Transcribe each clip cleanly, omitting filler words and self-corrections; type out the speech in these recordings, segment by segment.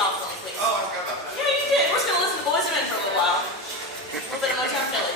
stall for me, please. Oh, I forgot about that. Yeah, you did. We're just going to listen to Boys and Men for a little while. A little bit of Motown Philly.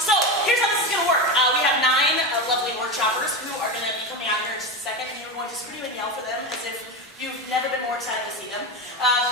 So, here's how this is going to work. We have 9 lovely workshoppers who are going to be coming out here in just a second, and you're going to scream and yell for them as if you've never been more excited to see them.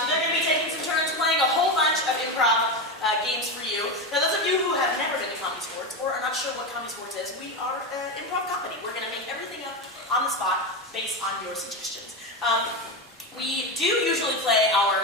They're going to be taking some turns playing a whole bunch of improv games for you. Now, those of you who have never been to Comedy Sportz or are not sure what Comedy Sportz is, we are improv comedy. We're going to make everything up on the spot based on your suggestions. We do usually play our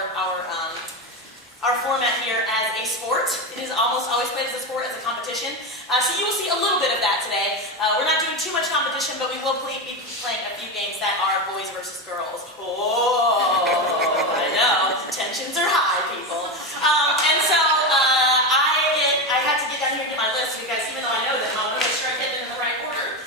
format here as a sport. It is almost always played as a sport, as a competition. So you will see a little bit of that today. We're not doing too much competition, but we will be playing a few games that are boys versus girls. Oh, I know. Tensions are high, people. And so I had to get down here and get my list because even though I know them, I want to make sure I get them in the right order.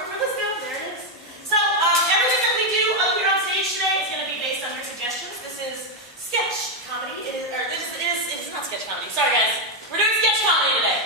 Where'd my list go? There it is. So everything that we do up here on stage today is going to be based on your suggestions. This is sketch comedy. It is not sketch comedy. Sorry, guys. We're doing sketch comedy today.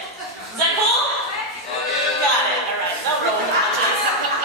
Is that cool? Got it. All right. No rolling punches.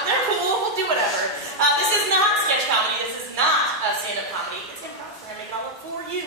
They're cool. We'll do whatever. This is not sketch comedy. This is not stand-up comedy. It's improv. We're going to make it all up for you.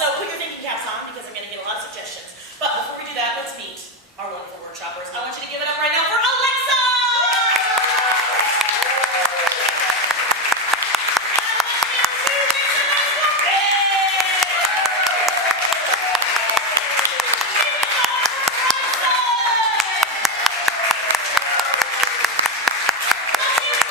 So put your thinking caps on because I'm going to get a lot of suggestions. But before we do that, let's meet our wonderful workshoppers. I want you to give it up right now for Alexa!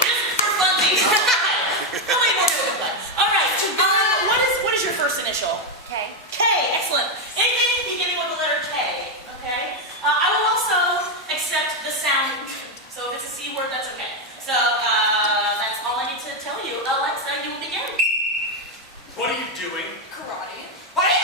Just for funsies. How many more do we play? All right. What is your first initial? Okay. K. Excellent. Anything beginning with the letter K. Okay. I will also accept the sound. So if it's a C word, that's okay. So that's all I need to tell you. Alexa, you will begin. What are you doing? Karate. What are you?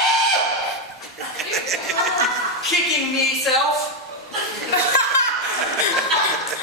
Kicking me, self.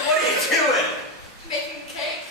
What are you doing? Making cake.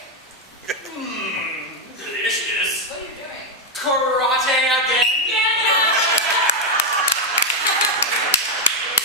Delicious. What are you doing? Karate again?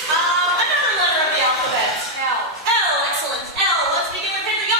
Another letter of the alphabet. L. L. Excellent. L. Let's begin with Henry. Go.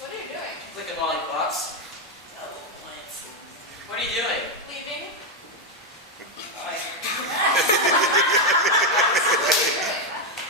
What are you doing? Licking lollipops. Double points. What are you doing? Leaving.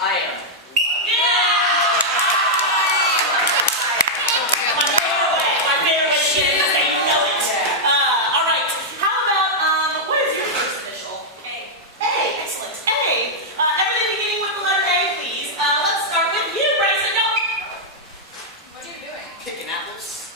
I am. My favorite shit is that you know it. All right. How about, what is your first initial? A. A. Excellent. A. Everything beginning with the letter A, please. Let's start with you, Bryson. Go. What are you doing? Picking apples.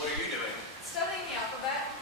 What are you doing? Studying the alphabet.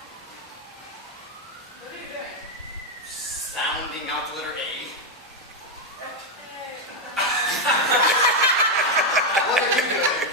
What are you doing? Sounding out the letter A. What are you doing?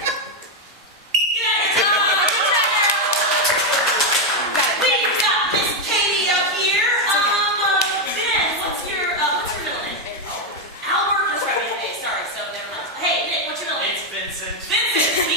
We've got Miss Katie up here. Ben, what's your middle name? Albert. That's right, we have A. Sorry, so never mind. Hey, Nick, what's your middle name? It's Vincent. Vincent. V.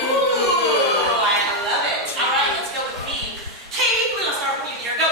Ooh, I love it. All right, let's go with V. Katie, we're gonna start with you here. Go.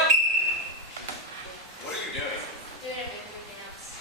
What are you doing? Doing a big dance.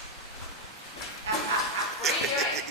What are you doing?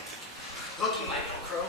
Hooking my Velcro.